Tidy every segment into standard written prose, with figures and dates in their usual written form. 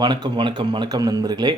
வணக்கம் நண்பர்களே.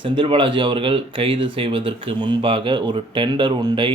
செந்தில் பாலாஜி அவர்கள் கைது செய்வதற்கு முன்பாக ஒரு டெண்டர் ஒன்றை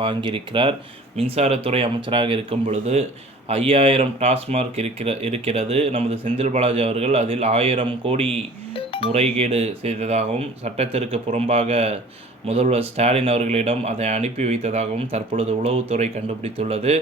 வாங்கியிருக்கிறார். மின்சாரத்துறை அமைச்சராக இருக்கும் பொழுது 5000 டாஸ்மார்க் இருக்கிறது. நமது செந்தில் பாலாஜி அவர்கள் அதில் 1000 கோடி முறைகேடு செய்ததாகவும், சட்டத்திற்கு புறம்பாக முதல்வர் ஸ்டாலின் அவர்களிடம் அதை அனுப்பி வைத்ததாகவும் தற்பொழுது உளவுத்துறை கண்டுபிடித்துள்ளது.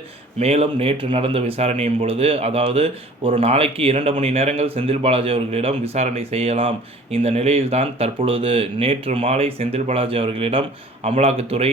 மேலும் நேற்று நடந்த விசாரணையின் பொழுது, அதாவது ஒரு நாளைக்கு 2 மணி நேரங்கள் செந்தில் பாலாஜி அவர்களிடம் விசாரணை செய்யலாம். இந்த நிலையில்தான் தற்பொழுது நேற்று மாலை செந்தில் பாலாஜி அவர்களிடம் அமலாக்கத்துறை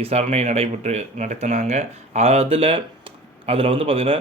விசாரணை நடத்தினாங்க. அதில் பார்த்திங்கன்னா,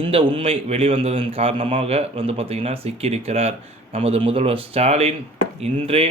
இந்த உண்மை வெளிவந்ததன் காரணமாக பார்த்திங்கன்னா சிக்கியிருக்கிறார் நமது முதல்வர் ஸ்டாலின். இன்றே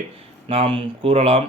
நாம் கூறலாம்,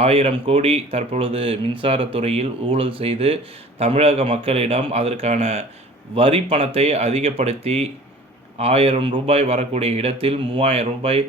1000 கோடி தற்பொழுது மின்சாரத்துறையில் ஊழல் செய்து தமிழக மக்களிடம் அதற்கான வரி பணத்தை அதிகப்படுத்தி 1000 ரூபாய் வரக்கூடிய இடத்தில் 3000 ரூபாய்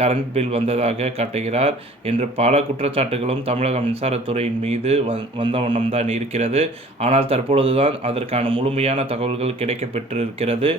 கரண்ட் பில் வந்ததாக காட்டுகிறார் என்று பல குற்றச்சாட்டுகளும் தமிழக மின்சாரத்துறையின் மீது வந்த வண்ணம்தான் இருக்கிறது. ஆனால் தற்பொழுதுதான் அதற்கான முழுமையான தகவல்கள் கிடைக்கப்பெற்றிருக்கிறது.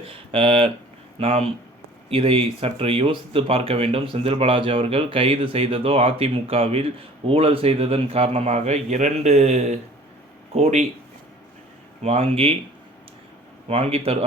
நாம் இதை சற்று யோசித்து பார்க்க வேண்டும். செந்தில் பாலாஜி அவர்கள் கைது செய்ததோ அதிமுகவில் ஊழல் செய்ததன் காரணமாக 2 கோடி வாங்கி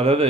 அதாவது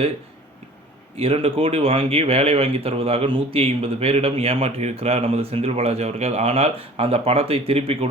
2 கோடி வாங்கி வேலை வாங்கி தருவதாக 150 பேரிடம் ஏமாற்றியிருக்கிறார் நமது செந்தில் பாலாஜி அவர்கள். ஆனால் அந்த பணத்தை திருப்பியும்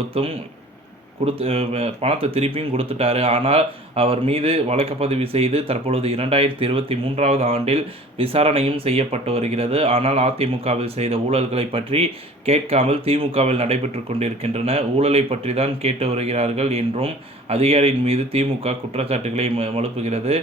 கொடுத்துட்டாரு. ஆனால் அவர் மீது வழக்குப்பதிவு செய்து தற்பொழுது 2023 ஆண்டில் விசாரணையும் செய்யப்பட்டு வருகிறது. ஆனால் அதிமுகவில் செய்த ஊழல்களை பற்றி கேட்காமல் திமுகவில் நடைபெற்று கொண்டிருக்கின்றன. ஊழலை பற்றி தான் கேட்டு வருகிறார்கள் என்றும் அதிகாரியின் மீது திமுக குற்றச்சாட்டுகளை எழுப்புகிறது.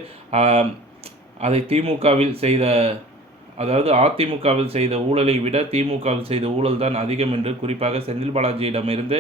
அதை அதிமுகவில் செய்த ஊழலை விட திமுகவில் செய்த ஊழல் தான் அதிகம் என்று, குறிப்பாக செந்தில் பாலாஜியிடமிருந்து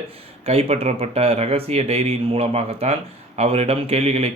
கைப்பற்றப்பட்ட ரகசிய டைரியின் மூலமாகத்தான் அவரிடம் கேள்விகளை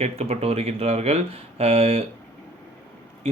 கேட்கப்பட்டு வருகின்றார்கள்.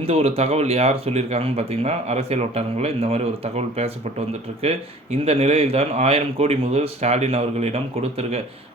இந்த ஒரு தகவல் யார் சொல்லியிருக்காங்கன்னு பார்த்திங்கன்னா, அரசியல் வட்டாரங்களில் இந்த மாதிரி ஒரு தகவல் பேசப்பட்டு வந்துட்டுருக்கு. இந்த நிலையில்தான் 1000 கோடி முதல் ஸ்டாலின் அவர்களிடம்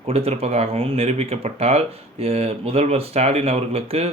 கொடுத்திருப்பதாகவும் நிரூபிக்கப்பட்டால், முதல்வர் ஸ்டாலின் அவர்களுக்கு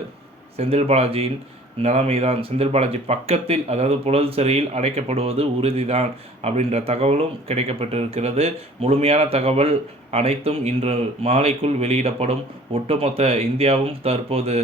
செந்தில் பாலாஜியின் நிலைமைதான், செந்தில் பாலாஜி பக்கத்தில், அதாவது புழல் சிறையில் அடைக்கப்படுவது உறுதிதான் அப்படின்ற தகவலும் கிடைக்கப்பட்டிருக்கிறது. முழுமையான தகவல் அனைத்தும் இன்று மாலைக்குள் வெளியிடப்படும். ஒட்டுமொத்த இந்தியாவும் தற்போது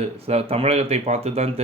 தமிழகத்தை பார்த்துதான்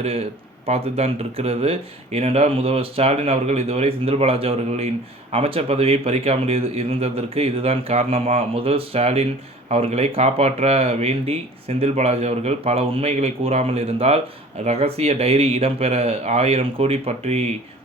இருக்கிறது. ஏனென்றால் முதல்வர் ஸ்டாலின் அவர்கள் இதுவரை செந்தில் பாலாஜி அவர்களின் அமைச்சர் பதவியை பறிக்காமல் இருந்ததற்கு இதுதான் காரணமா? முதல் ஸ்டாலின் அவர்களை காப்பாற்ற வேண்டி செந்தில் பாலாஜி அவர்கள் பல உண்மைகளை கூறாமல் இருந்தால், ரகசிய டைரி இடம்பெற 1000 கோடி பற்றி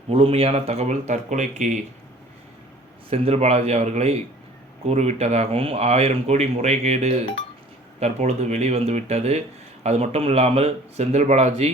முழுமையான தகவல் தற்கொலைக்கு செந்தில் பாலாஜி அவர்களை கூறிவிட்டதாகவும், 1000 கோடி முறைகேடு தற்பொழுது வெளிவந்துவிட்டது. அது மட்டும் இல்லாமல் செந்தில் பாலாஜி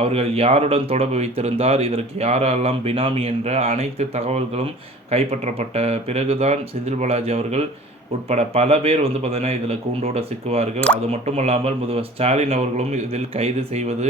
அவர்கள் யாருடன் தொடர்பு வைத்திருந்தார், இதற்கு யாரெல்லாம் பினாமி என்ற அனைத்து தகவல்களும் கைப்பற்றப்பட்ட பிறகுதான் செந்தில் பாலாஜி அவர்கள் உட்பட பல பேர் பார்த்திங்கன்னா இதில் கூண்டோடு சிக்குவார்கள். அது மட்டுமல்லாமல் முதல்வர் ஸ்டாலின் அவர்களும் இதில் கைது செய்வது,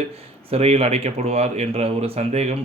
சிறையில் அடைக்கப்படுவார் என்ற ஒரு சந்தேகம்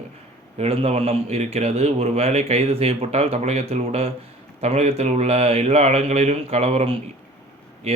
எழுந்த வண்ணம் இருக்கிறது. ஒரு வேளை கைது செய்யப்பட்டால் தமிழகத்தில் உள்ள எல்லா இடங்களிலும் கலவரம்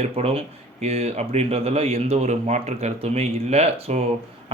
ஏற்படும் அப்படின்றதில் எந்த ஒரு மாற்று கருத்துமே இல்லை. ஸோ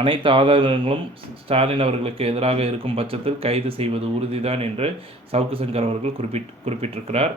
அனைத்து ஆதாரங்களும் ஸ்டாலின் அவர்களுக்கு எதிராக இருக்கும் பட்சத்தில் கைது செய்வது உறுதிதான் என்று சவுக்கு சங்கர் அவர்கள் குறிப்பிட்டிருக்கிறார்.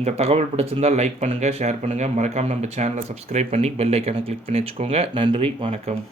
இந்த தகவல் பிடிச்சிருந்தால் லைக் பண்ணுங்கள், ஷேர் பண்ணுங்கள். மறக்காமல் நம்ம சேனலை சப்ஸ்கிரைப் பண்ணி பெல் ஐக்கானை கிளிக் பண்ணி வச்சுக்கோங்க. நன்றி, வணக்கம்.